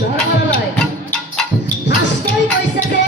ধর্মালয় শাস্ত্রই কৈছে যে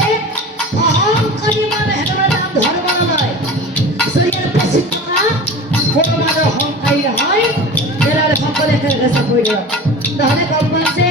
অহংকারী মানুষের নাম ধর্মালয় শরীরের পেশি থাকা কোনো মানুষ অহংকারী হয় এরা সকলে কাছে পড়ল তাহলে কম পাচ্ছে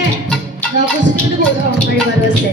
নকুশ কিন্তু বহুত অহংকারী মানুষ আছে